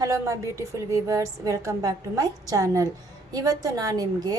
Hello my beautiful viewers, welcome back to my channel. ಇವತ್ತು ನಾನು ನಿಮಗೆ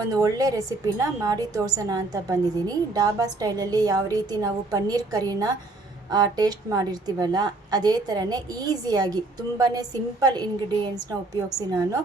ಒಂದು ಒಳ್ಳೆ ರೆಸಿಪಿನ ಮಾಡಿ ತೋರಿಸೋಣ ಅಂತ ಬಂದಿದ್ದೀನಿ. ಡಾಬಾ ಸ್ಟೈಲಲ್ಲಿ ಯಾವ ರೀತಿ ನಾವು ಪನ್ನೀರ್ ಕರಿನ ಟೇಸ್ಟ್ ಮಾಡಿರ್ತೀವಲ್ಲ, ಅದೇ ಥರನೇ ಈಸಿಯಾಗಿ ತುಂಬಾ ಸಿಂಪಲ್ ಇಂಗ್ರೀಡಿಯೆಂಟ್ಸ್ನ ಉಪಯೋಗಿಸಿ ನಾನು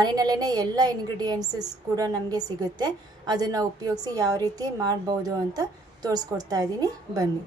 ಮನೆಯಲ್ಲೇ ಎಲ್ಲ ಇಂಗ್ರೀಡಿಯೆಂಟ್ಸಸ್ ಕೂಡ ನಮಗೆ ಸಿಗುತ್ತೆ, ಅದನ್ನು ಉಪಯೋಗಿಸಿ ಯಾವ ರೀತಿ ಮಾಡ್ಬೋದು ಅಂತ ತೋರಿಸ್ಕೊಡ್ತಾ ಇದ್ದೀನಿ. ಬನ್ನಿ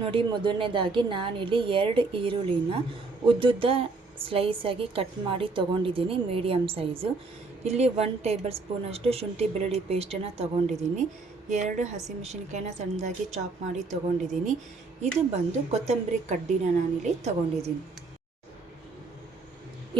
ನೋಡಿ. ಮೊದಲನೇದಾಗಿ ನಾನಿಲ್ಲಿ 2 ಈರುಳ್ಳಿನ ಉದ್ದುದ್ದ ಸ್ಲೈಸಾಗಿ ಕಟ್ ಮಾಡಿ ತೊಗೊಂಡಿದ್ದೀನಿ, ಮೀಡಿಯಮ್ ಸೈಜು. ಇಲ್ಲಿ 1 ಟೇಬಲ್ ಸ್ಪೂನಷ್ಟು ಶುಂಠಿ ಬೆಳ್ಳುಳ್ಳಿ ಪೇಸ್ಟನ್ನು ತೊಗೊಂಡಿದ್ದೀನಿ. 2 ಹಸಿಮೆಣಸಿನ್ಕಾಯಿನ ಸಣ್ಣದಾಗಿ ಚಾಪ್ ಮಾಡಿ ತೊಗೊಂಡಿದ್ದೀನಿ. ಇದು ಬಂದು ಕೊತ್ತಂಬರಿ ಕಡ್ಡಿನ ನಾನಿಲ್ಲಿ ತೊಗೊಂಡಿದ್ದೀನಿ.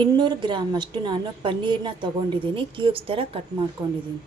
200 ಗ್ರಾಮಷ್ಟು ನಾನು ಪನ್ನೀರನ್ನ ತೊಗೊಂಡಿದ್ದೀನಿ, ಕ್ಯೂಬ್ಸ್ ಥರ ಕಟ್ ಮಾಡ್ಕೊಂಡಿದ್ದೀನಿ.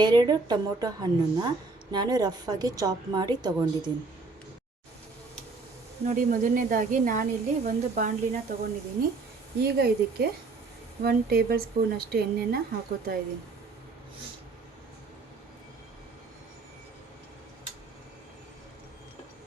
2 ಟೊಮೊಟೊ ಹಣ್ಣನ್ನು ನಾನು ರಫಾಗಿ ಚಾಪ್ ಮಾಡಿ ತೊಗೊಂಡಿದ್ದೀನಿ. ನೋಡಿ, ಮೊದಲನೇದಾಗಿ ನಾನಿಲ್ಲಿ ಒಂದು ಬಾಣಲಿನ ತೊಗೊಂಡಿದ್ದೀನಿ. ಈಗ ಇದಕ್ಕೆ 1 ಟೇಬಲ್ ಸ್ಪೂನಷ್ಟು ಎಣ್ಣೆನ ಹಾಕೋತಾ ಇದ್ದೀನಿ.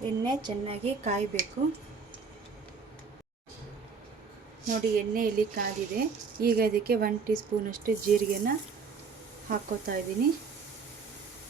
ಎಣ್ಣೆ ಚೆನ್ನಾಗಿ ಕಾಯಬೇಕು. ನೋಡಿ, ಎಣ್ಣೆ ಇಲ್ಲಿ ಕಾದಿದೆ. ಈಗ ಇದಕ್ಕೆ 1 ಟೀ ಸ್ಪೂನಷ್ಟು ಜೀರಿಗೆನ ಹಾಕೋತಾ ಇದ್ದೀನಿ.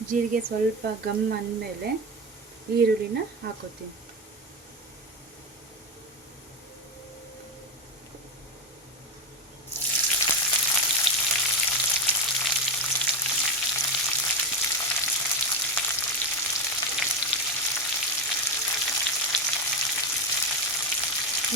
ಜೀರಿಗೆ ಸ್ವಲ್ಪ ಗಮ್ ಅಂದಮೇಲೆ ಈರುಳ್ಳಿನ ಹಾಕೋತೀನಿ.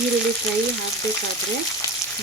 ಈರುಳ್ಳಿ ಫ್ರೈ ಆಗಬೇಕಾದ್ರೆ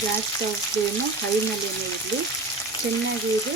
ಗ್ಯಾಸ್ ಸ್ಟವ್ ಫ್ಲೇಮು ಹೈನಲ್ಲೇ ಇರಲಿ. ಚೆನ್ನಾಗಿ ಇದು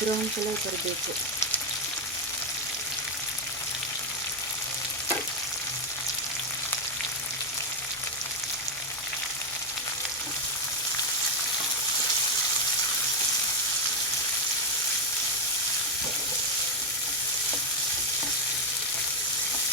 ಬ್ರೌನ್ ಕಲರ್ ಬರಬೇಕು.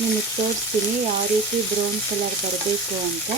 ನಿಮಗೆ ತೋರಿಸ್ತೀನಿ ಯಾವ ರೀತಿ ಬ್ರೌನ್ ಕಲರ್ ಬರಬೇಕು ಅಂತ.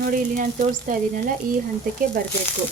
ನೋಡಿ, ಇಲ್ಲಿ ನಾನು ತೋರಿಸ್ತಾ ಇದ್ದೀನಲ್ಲ, ಈ ಹಂತಕ್ಕೆ ಬರಬೇಕು.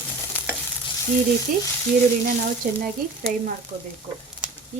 ಈ ರೀತಿ ಈರುಳ್ಳಿನ ನಾವು ಚೆನ್ನಾಗಿ ಫ್ರೈ ಮಾಡ್ಕೋಬೇಕು.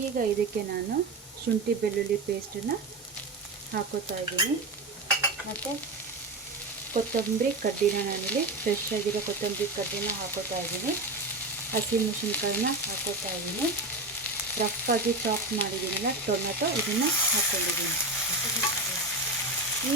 ಈಗ ಇದಕ್ಕೆ ನಾನು ಶುಂಠಿ ಬೆಳ್ಳುಳ್ಳಿ ಪೇಸ್ಟನ್ನು ಹಾಕೋತಾ ಇದ್ದೀನಿ. ಮತ್ತು ಕೊತ್ತಂಬರಿ ಕಡ್ಡಿನ ನಾನಿಲ್ಲಿ ಫ್ರೆಶ್ ಆಗಿರೋ ಕೊತ್ತಂಬರಿ ಕಡ್ಡಿನ ಹಾಕೋತಾ ಇದ್ದೀನಿ. ಹಸಿಮೆಣಸಿನ್ಕಾಯಿನ ಹಾಕೋತಾ ಇದ್ದೀನಿ. ರಫಾಗಿ ಚಾಪ್ ಮಾಡಿದ್ದೀನಲ್ಲ ಟೊಮೆಟೊ, ಇದನ್ನು ಹಾಕ್ಕೊಂಡಿದ್ದೀನಿ.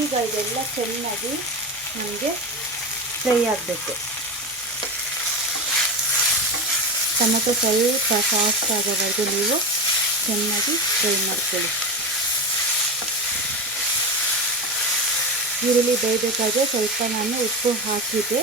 ಈಗ ಇದೆಲ್ಲ ಚೆನ್ನಾಗಿ ನಮಗೆ ಫ್ರೈ ಆಗಬೇಕು. ಟೊಮೆಟೊ ಸ್ವಲ್ಪ ಸಾಫ್ಟ್ ಆಗೋವರೆಗೂ ನೀವು ಚೆನ್ನಾಗಿ ಫ್ರೈ ಮಾಡ್ಕೊಳ್ಳಿ. ಈರುಳ್ಳಿ ಬೇಯಬೇಕಾದ್ರೆ ಸ್ವಲ್ಪ ನಾನು ಉಪ್ಪು ಹಾಕಿದ್ದೆ,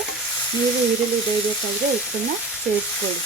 ನೀವು ಈರುಳ್ಳಿ ಬೇಯಬೇಕಾದ್ರೆ ಉಪ್ಪನ್ನು ಸೇರಿಸ್ಕೊಳ್ಳಿ.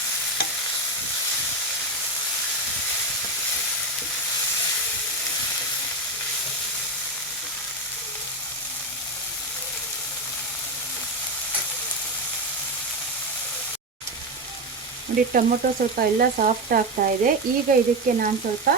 ನೋಡಿ, ಟೊಮೊಟೊ ಸ್ವಲ್ಪ ಎಲ್ಲ ಸಾಫ್ಟ್ ಆಗ್ತಾ ಇದೆ. ಈಗ ಇದಕ್ಕೆ ನಾನು ಸ್ವಲ್ಪ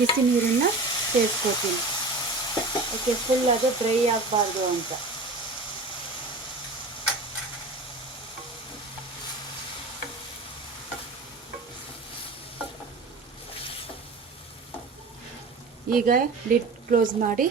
ಬಿಸಿ ನೀರನ್ನು ಸೇರಿಸ್ಕೊತೀನಿ. ಓಕೆ, ಫುಲ್ ಅದು ಡ್ರೈ ಆಗಬಾರ್ದು ಅಂತ. ಈಗ ಲಿಡ್ ಕ್ಲೋಸ್ ಮಾಡಿ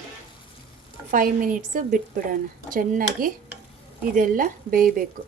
5 ಮಿನಿಟ್ಸು ಬಿಟ್ಬಿಡೋಣ. ಚೆನ್ನಾಗಿ ಇದೆಲ್ಲ ಬೇಯಬೇಕು.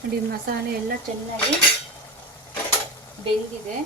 ನೋಡಿ, ಮಸಾಲೆ ಎಲ್ಲ ಚೆನ್ನಾಗಿ ಬೆಂದಿದೆ.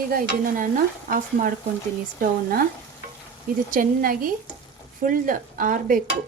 ಈಗ ಇದನ್ನು ನಾನು ಆಫ್ ಮಾಡ್ಕೊತೀನಿ ಸ್ಟವ್ನ. ಇದು ಚೆನ್ನಾಗಿ ಫುಲ್ ಆರಬೇಕು.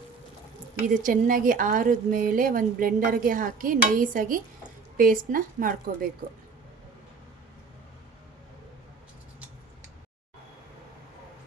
ಇದು ಚೆನ್ನಾಗಿ ಆರಿದ ಮೇಲೆ ಒಂದು ಬ್ಲೆಂಡರ್ಗೆ ಹಾಕಿ ನೈಸಾಗಿ ಪೇಸ್ಟ್ನ ಮಾಡ್ಕೋಬೇಕು.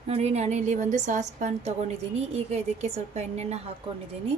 ನೋಡಿ, ನಾನಿಲ್ಲಿ ಒಂದು ಸಾಸ್ ಪಾನ್ ತೊಗೊಂಡಿದ್ದೀನಿ. ಈಗ ಇದಕ್ಕೆ ಸ್ವಲ್ಪ ಎಣ್ಣೆನ ಹಾಕ್ಕೊಂಡಿದ್ದೀನಿ.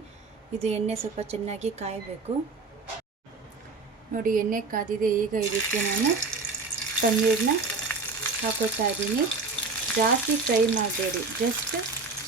ಇದು ಎಣ್ಣೆ ಸ್ವಲ್ಪ ಚೆನ್ನಾಗಿ ಕಾಯಬೇಕು. ನೋಡಿ, ಎಣ್ಣೆ ಕಾದಿದೆ. ಈಗ ಇದಕ್ಕೆ ನಾನು ಪನ್ನೀರನ್ನ ಹಾಕೋತಾ ಇದ್ದೀನಿ. ಜಾಸ್ತಿ ಫ್ರೈ ಮಾಡಬೇಡಿ, ಜಸ್ಟ್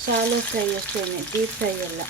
ಶಾಲೋ ಫ್ರೈ ಅಷ್ಟೇ, ಡೀಪ್ ಫ್ರೈ ಅಲ್ಲ.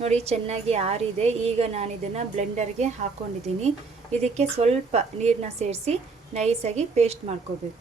ನೋಡಿ, ಚೆನ್ನಾಗಿ ಆರಿದೆ. ಈಗ ನಾನು ಇದನ್ನು ಬ್ಲೆಂಡರ್ಗೆ ಹಾಕ್ಕೊಂಡಿದ್ದೀನಿ. ಇದಕ್ಕೆ ಸ್ವಲ್ಪ ನೀರನ್ನ ಸೇರಿಸಿ ನೈಸಾಗಿ ಪೇಸ್ಟ್ ಮಾಡ್ಕೋಬೇಕು.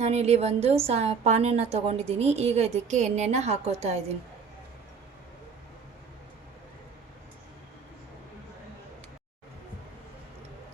ನಾನಿಲ್ಲಿ ಒಂದು ಪಾನನ್ನು ತಗೊಂಡಿದ್ದೀನಿ. ಈಗ ಇದಕ್ಕೆ ಎಣ್ಣೆನ ಹಾಕೋತಾ ಇದ್ದೀನಿ.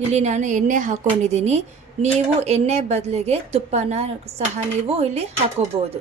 ಇಲ್ಲಿ ನಾನು ಎಣ್ಣೆ ಹಾಕೊಂಡಿದ್ದೀನಿ. ನೀವು ಎಣ್ಣೆ ಬದಲಿಗೆ ತುಪ್ಪನ ಸಹ ನೀವು ಇಲ್ಲಿ ಹಾಕೋಬೋದು.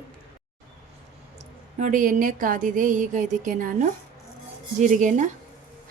ನೋಡಿ ಎಣ್ಣೆ ಕಾದಿದೆ. ಈಗ ಇದಕ್ಕೆ ನಾನು ಜೀರಿಗೆನ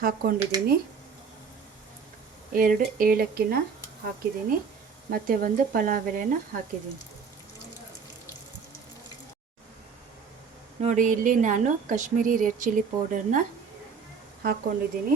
ಹಾಕ್ಕೊಂಡಿದ್ದೀನಿ, 2 ಏಲಕ್ಕಿನ ಹಾಕಿದ್ದೀನಿ ಮತ್ತು 1 ಪಲಾವ್ ಎಲೆನ ಹಾಕಿದ್ದೀನಿ. ನೋಡಿ ಇಲ್ಲಿ ನಾನು ಕಾಶ್ಮೀರಿ ರೆಡ್ ಚಿಲ್ಲಿ ಪೌಡರ್ನ ಹಾಕ್ಕೊಂಡಿದ್ದೀನಿ.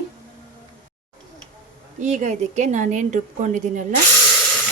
ಈಗ ಇದಕ್ಕೆ ನಾನೇನು ರುಬ್ಕೊಂಡಿದ್ದೀನಲ್ಲ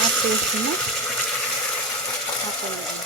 ಆ ಪೇಸ್ಟನ್ನು ಹಾಕ್ಕೊಂಡಿದ್ದೀನಿ.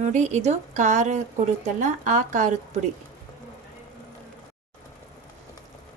ನೋಡಿ ಇದು ಖಾರ ಕೊಡುತ್ತಲ್ಲ ಆ ಖಾರದ ಪುಡಿ,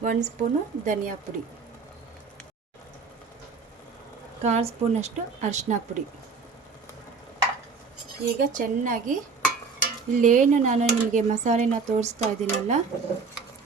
1 ಸ್ಪೂನು ಧನಿಯಾ ಪುಡಿ, 1/4 ಸ್ಪೂನಷ್ಟು ಅರಿಶಿನ ಪುಡಿ. ಈಗ ಚೆನ್ನಾಗಿ ಇಲ್ಲೇನು ನಾನು ನಿಮಗೆ ಮಸಾಲೆನ ತೋರಿಸ್ತಾ ಇದ್ದೀನಲ್ಲ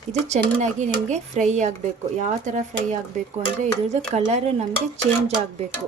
ಇದು ಚೆನ್ನಾಗಿ ನಿಮಗೆ ಫ್ರೈ ಆಗಬೇಕು. ಯಾವ ಥರ ಫ್ರೈ ಆಗಬೇಕು ಅಂದರೆ ಇದ್ರದ್ದು ಕಲರ್ ನಮಗೆ ಚೇಂಜ್ ಆಗಬೇಕು.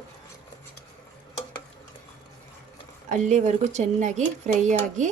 ಅಲ್ಲಿವರೆಗೂ ಚೆನ್ನಾಗಿ ಫ್ರೈ ಆಗಿ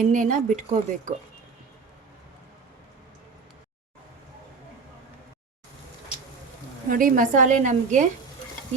ಎಣ್ಣೆನ ಬಿಟ್ಕೋಬೇಕು. ನೋಡಿ ಮಸಾಲೆ ನಮಗೆ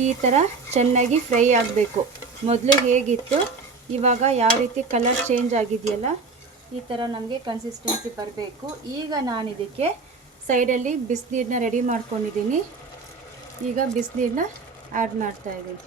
ಈ ಥರ ಚೆನ್ನಾಗಿ ಫ್ರೈ ಆಗಬೇಕು. ಮೊದಲು ಹೇಗಿತ್ತು ಇವಾಗ ಯಾವ ರೀತಿ ಕಲರ್ ಚೇಂಜ್ ಆಗಿದೆಯಲ್ಲ ಈ ಥರ ನಮಗೆ ಕನ್ಸಿಸ್ಟೆನ್ಸಿ ಬರಬೇಕು. ಈಗ ನಾನು ಇದಕ್ಕೆ ಸೈಡಲ್ಲಿ ಬಿಸಿನೀರನ್ನ ರೆಡಿ ಮಾಡ್ಕೊಂಡಿದ್ದೀನಿ. ಈಗ ಬಿಸಿನೀರನ್ನ ಆ್ಯಡ್ ಮಾಡ್ತಾಯಿದ್ದೀನಿ.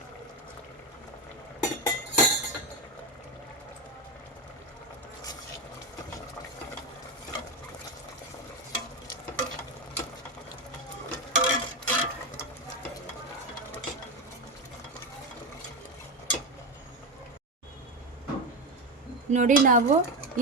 ನೋಡಿ ನಾವು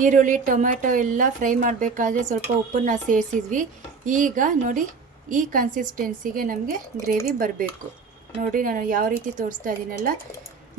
ಈರುಳ್ಳಿ ಟೊಮೆಟೊ ಎಲ್ಲ ಫ್ರೈ ಮಾಡಬೇಕಾದ್ರೆ ಸ್ವಲ್ಪ ಉಪ್ಪನ್ನು ಸೇರಿಸಿದ್ವಿ. ಈಗ ನೋಡಿ ಈ ಕನ್ಸಿಸ್ಟೆನ್ಸಿಗೆ ನಮಗೆ ಗ್ರೇವಿ ಬರಬೇಕು. ನೋಡಿ ನಾನು ಯಾವ ರೀತಿ ತೋರಿಸ್ತಾ ಇದ್ದೀನಲ್ಲ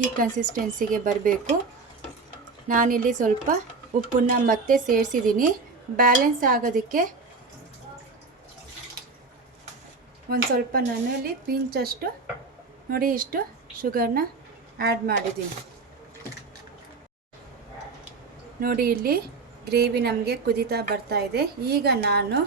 ಈ ಕನ್ಸಿಸ್ಟೆನ್ಸಿಗೆ ಬರಬೇಕು. ನಾನಿಲ್ಲಿ ಸ್ವಲ್ಪ ಉಪ್ಪನ್ನು ಮತ್ತೆ ಸೇರಿಸಿದ್ದೀನಿ. ಬ್ಯಾಲೆನ್ಸ್ ಆಗೋದಕ್ಕೆ ಒಂದು ಸ್ವಲ್ಪ ನಾನಲ್ಲಿ ಪಿಂಚಷ್ಟು ನೋಡಿ ಇಷ್ಟು ಶುಗರ್ನ ಆ್ಯಡ್ ಮಾಡಿದ್ದೀನಿ. ನೋಡಿ ಇಲ್ಲಿ ಗ್ರೇವಿ ನಮಗೆ ಕುದೀತಾ ಬರ್ತಾ ಇದೆ. ಈಗ ನಾನು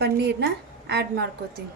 ಪನ್ನೀರನ್ನ ಆ್ಯಡ್ ಮಾಡ್ಕೋತೀನಿ.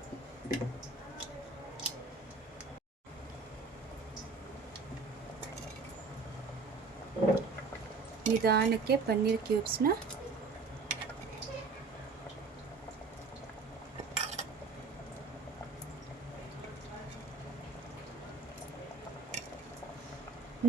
ನಿಧಾನಕ್ಕೆ ಪನ್ನೀರ್ ಕ್ಯೂಬ್ಸ್ನ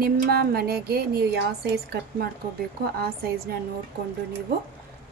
ನಿಮ್ಮ ಮನೆಗೆ ನೀವು ಯಾವ ಸೈಜ್ ಕಟ್ ಮಾಡ್ಕೋಬೇಕು ಆ ಸೈಜ್ನ ನೋಡಿಕೊಂಡು ನೀವು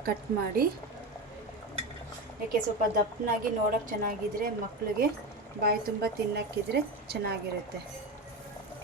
ಕಟ್ ಮಾಡಿ. ಯಾಕೆ ಸ್ವಲ್ಪ ದಪ್ಪನಾಗಿ ನೋಡೋಕ್ಕೆ ಚೆನ್ನಾಗಿದ್ದರೆ ಮಕ್ಕಳಿಗೆ ಬಾಯಿ ತುಂಬ ತಿನ್ನೋಕ್ಕಿದ್ರೆ ಚೆನ್ನಾಗಿರುತ್ತೆ.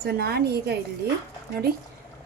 ಸೊ ನಾನು ಈಗ ಇಲ್ಲಿ ನೋಡಿ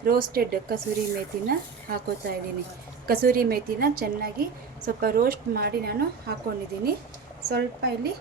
ರೋಸ್ಟೆಡ್ ಕಸೂರಿ ಮೇಥಿನ ಹಾಕೋತಾ ಇದ್ದೀನಿ. ಕಸೂರಿ ಮೇಥಿನ ಚೆನ್ನಾಗಿ ಸ್ವಲ್ಪ ರೋಸ್ಟ್ ಮಾಡಿ ನಾನು ಹಾಕ್ಕೊಂಡಿದ್ದೀನಿ. ಸ್ವಲ್ಪ ಇಲ್ಲಿ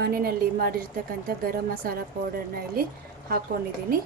ಮನೆಯಲ್ಲಿ ಮಾಡಿರ್ತಕ್ಕಂಥ ಗರಂ ಮಸಾಲ ಪೌಡರ್ನ ಇಲ್ಲಿ ಹಾಕ್ಕೊಂಡಿದ್ದೀನಿ.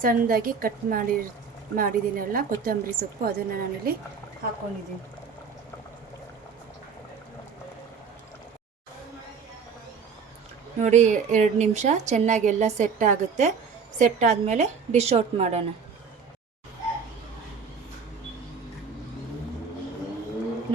ಸಣ್ಣದಾಗಿ ಕಟ್ ಮಾಡಿದ್ದೀನಲ್ಲ ಕೊತ್ತಂಬರಿ ಸೊಪ್ಪು ಅದನ್ನು ನಾನಿಲ್ಲಿ ಹಾಕ್ಕೊಂಡಿದ್ದೀನಿ. ನೋಡಿ 2 ನಿಮಿಷ ಚೆನ್ನಾಗೆಲ್ಲ ಸೆಟ್ ಆಗುತ್ತೆ. ಸೆಟ್ ಆದಮೇಲೆ ಡಿಶ್ ಔಟ್ ಮಾಡೋಣ.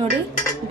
ನೋಡಿ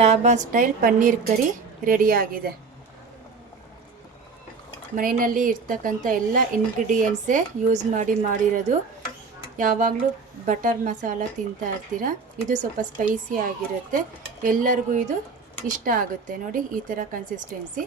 ಡಾಬಾ ಸ್ಟೈಲ್ ಪನ್ನೀರ್ ಕರಿ ರೆಡಿಯಾಗಿದೆ. ಮನೆಯಲ್ಲಿ ಇರ್ತಕ್ಕಂಥ ಎಲ್ಲ ಇಂಗ್ರೀಡಿಯೆಂಟ್ಸೇ ಯೂಸ್ ಮಾಡಿರೋದು. ಯಾವಾಗಲೂ ಬಟರ್ ಮಸಾಲ ತಿಂತಾ ಇರ್ತೀರ, ಇದು ಸ್ವಲ್ಪ ಸ್ಪೈಸಿ ಆಗಿರುತ್ತೆ. ಎಲ್ಲರಿಗೂ ಇದು ಇಷ್ಟ ಆಗುತ್ತೆ. ನೋಡಿ ಈ ಥರ ಕನ್ಸಿಸ್ಟೆನ್ಸಿ.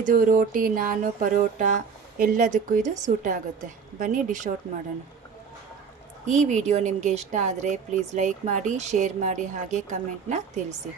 ಇದು ರೋಟಿ, ನಾನು, ಪರೋಟ ಎಲ್ಲದಕ್ಕೂ ಇದು ಸೂಟ್ ಆಗುತ್ತೆ. ಬನ್ನಿ ಡಿಶ್ ಔಟ್ ಮಾಡೋಣ. ಈ ವಿಡಿಯೋ ನಿಮಗೆ ಇಷ್ಟ ಆದರೆ ಪ್ಲೀಸ್ ಲೈಕ್ ಮಾಡಿ, ಶೇರ್ ಮಾಡಿ, ಹಾಗೆ ಕಮೆಂಟ್ನ ತಿಳಿಸಿ.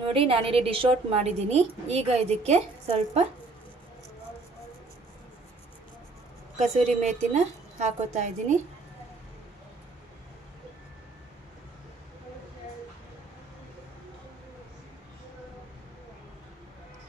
ನೋಡಿ ನಾನಿಲ್ಲಿ ಡಿಶ್ ಔಟ್ ಮಾಡಿದ್ದೀನಿ. ಈಗ ಇದಕ್ಕೆ ಸ್ವಲ್ಪ ಕಸೂರಿ ಮೇಥಿನ ಹಾಕೋತಾ ಇದ್ದೀನಿ.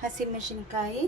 ಹಸಿಮೆಣಸಿನಕಾಯಿ,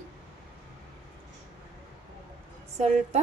ಸ್ವಲ್ಪ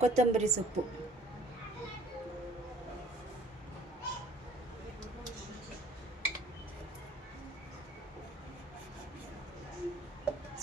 ಕೊತ್ತಂಬರಿ ಸೊಪ್ಪು,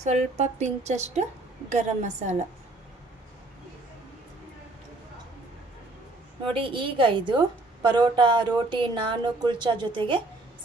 ಸ್ವಲ್ಪ ಪಿಂಚಷ್ಟು ಗರಂ ಮಸಾಲ ನೋಡಿ. ಈಗ ಇದು ಪರೋಟ, ರೋಟಿ, ನಾನು, ಕುಲ್ಚಾ ಜೊತೆಗೆ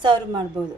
ಸರ್ವ್ ಮಾಡ್ಬೋದು.